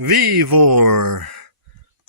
Vevor,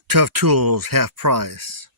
tough tools, half price.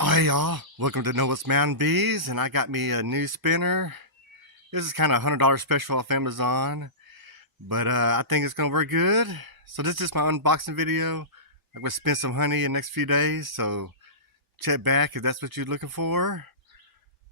Hi y'all, welcome to Know What's Mountain Bees, and I got me a new spinner. This is kind of $100 special off Amazon, but I think it's gonna work good. So this is my unboxing video. I'm gonna spin some honey in the next few days, so check back if that's what you're looking for.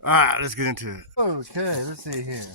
All right, let's get into it. Okay, let's see here.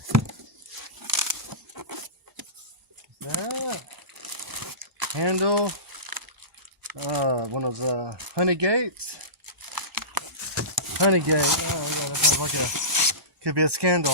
That handle, one of those honey gates. Honey gate. Oh no, that sounds like could be a scandal.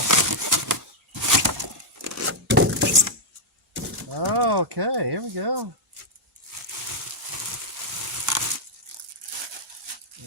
Oh, okay, here we go.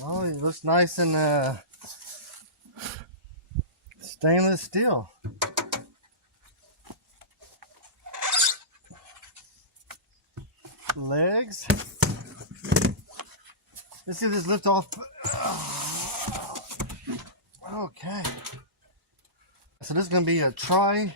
Well, it looks nice and stainless steel. Legs. Let's see if this lift off. Okay. So this is going to be a tri-frame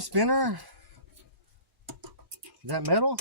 spinner. Is that metal?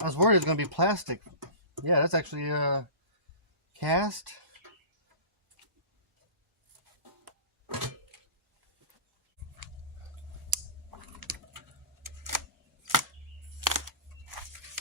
I was worried it was going to be plastic. Yeah, that's actually cast.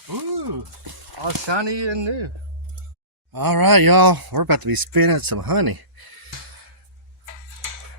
Ooh, all shiny and new. All right, y'all, we're about to be spinning some honey.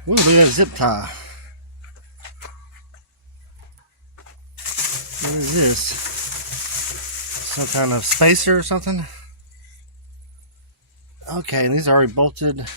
Ooh, look at that zip tie. What is this? Some kind of spacer or something? Okay, and these are already bolted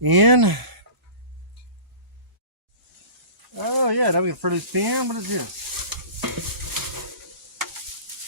in. Oh yeah, now we can further spin. What is this?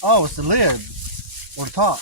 Oh, it's the lid or the top.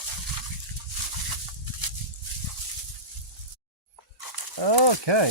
Okay.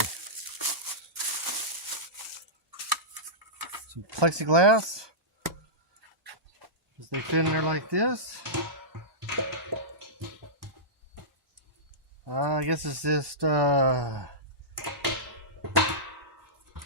Some plexiglass. Just they fit in there like this. I guess it's just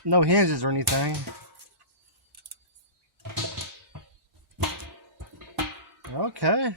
no hinges or anything. Okay.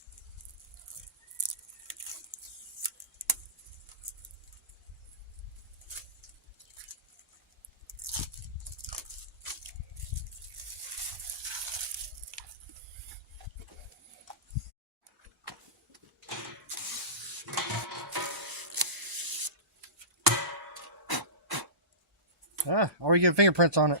Or you get fingerprints on it.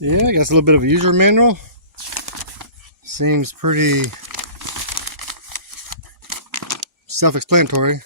Yeah, I got a little bit of a user manual. Seems pretty self-explanatory.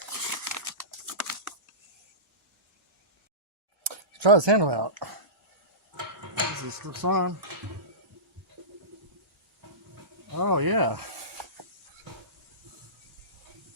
Let's try this handle out. This slips on. Oh yeah.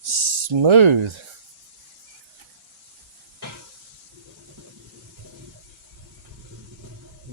Smooth.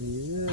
Yeah.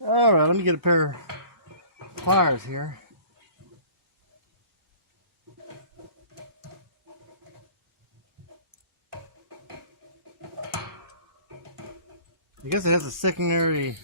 All right, let me get a pair of pliers here. I guess it has a secondary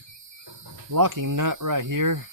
locking nut right here.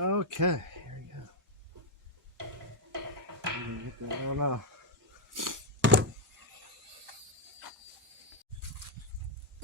Okay, here we go. Get that one off.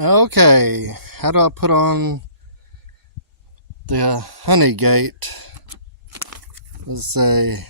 Okay, how do I put on the honey gate? Let's say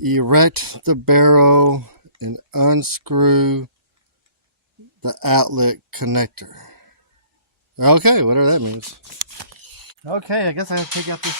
erect the barrel and unscrew the outlet connector. Okay, whatever that means. Okay, I guess I have to take out this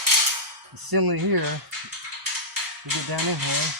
assembly here to get down in here.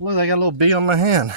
Look, I got a little bee on my hand.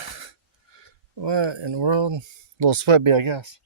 What in the world? A little sweat bee, I guess.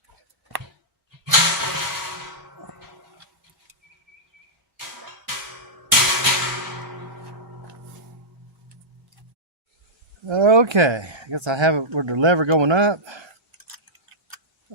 Okay, I guess I have it with the lever going up.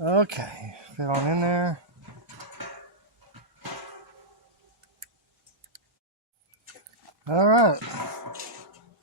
Okay, fit on in there. All right,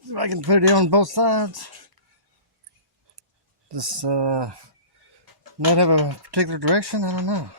see if I can put it on both sides. This not have a particular direction, I don't know.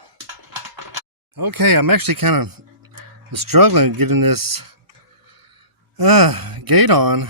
Okay, I'm actually kind of struggling getting this gate on.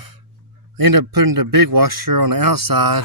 I ended up putting the big washer on the outside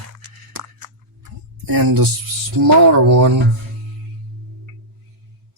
and the smaller one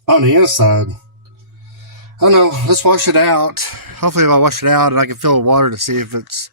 on the inside. I don't know, let's wash it out. Hopefully if I wash it out and I can fill it with water to see if it's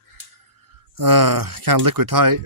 kind of liquid tight.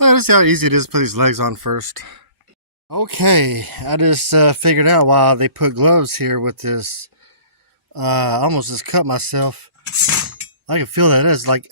Let's see how easy it is to put these legs on first. Okay, I just figured out why they put gloves here with this. I almost just cut myself. I can feel that. It's like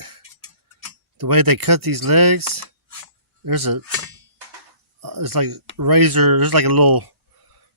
the way they cut these legs. There's a, it's like razor. There's like a little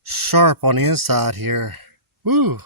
sharp on the inside here. Woo!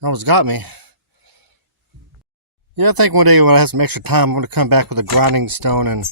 Almost got me. Yeah, I think one day when I have some extra time, I'm going to come back with a grinding stone and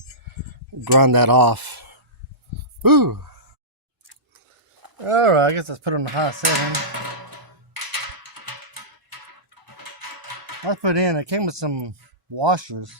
grind that off. Woo! All right, I guess let's put it on the high setting. I put in, it came with some washers.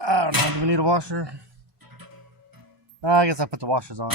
I don't know, do we need a washer? I guess I'll put the washers on.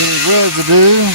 Any residue.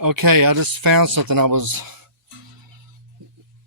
Okay, I just found something. I was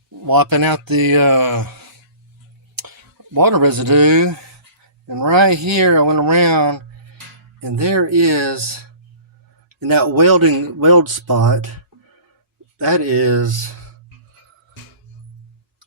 wiping out the water residue, and right here I went around, and there is, in that weld spot, that is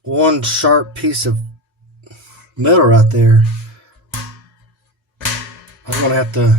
one sharp piece of metal right there. I'm gonna have to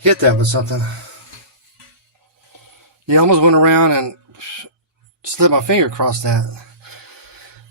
hit that with something. Yeah, I almost went around and slipped my finger across that.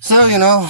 So, you know,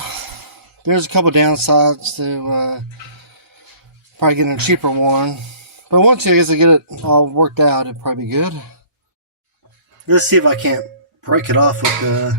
there's a couple downsides to probably getting a cheaper one. But once I guess I get it all worked out, it'd probably be good. Let's see if I can't break it off with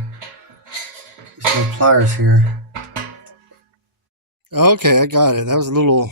some pliers here. Okay, I got it. That was a little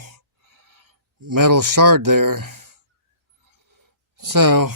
metal shard there. So,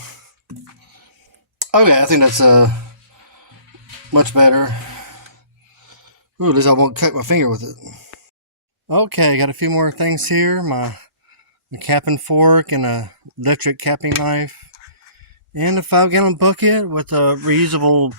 okay, I think that's much better. Ooh, at least I won't cut my finger with it. Okay, I got a few more things here. My capping fork and a electric capping knife. And a 5-gallon bucket with a reusable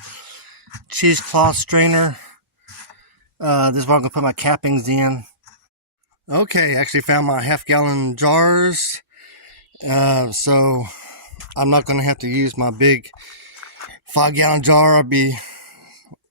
cheesecloth strainer. This is what I'm going to put my cappings in. Okay, actually found my half-gallon jars. So I'm not going to have to use my big 5-gallon jar. I'd be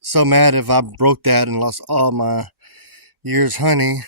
so mad if I broke that and lost all my year's honey.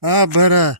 But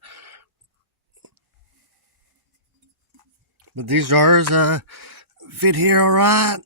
these jars fit here all right.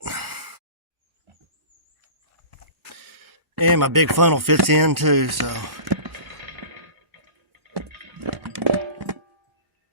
And my big funnel fits in too, so.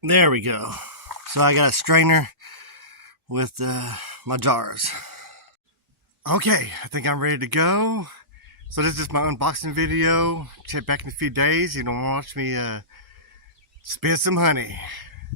There we go. So I got a strainer with my jars. Okay, I think I'm ready to go. So this is my unboxing video. Check back in a few days. You don't want to watch me spin some honey.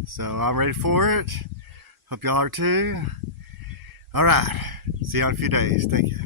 So I'm ready for it. Hope y'all are too. All right, see y'all in a few days. Thank you.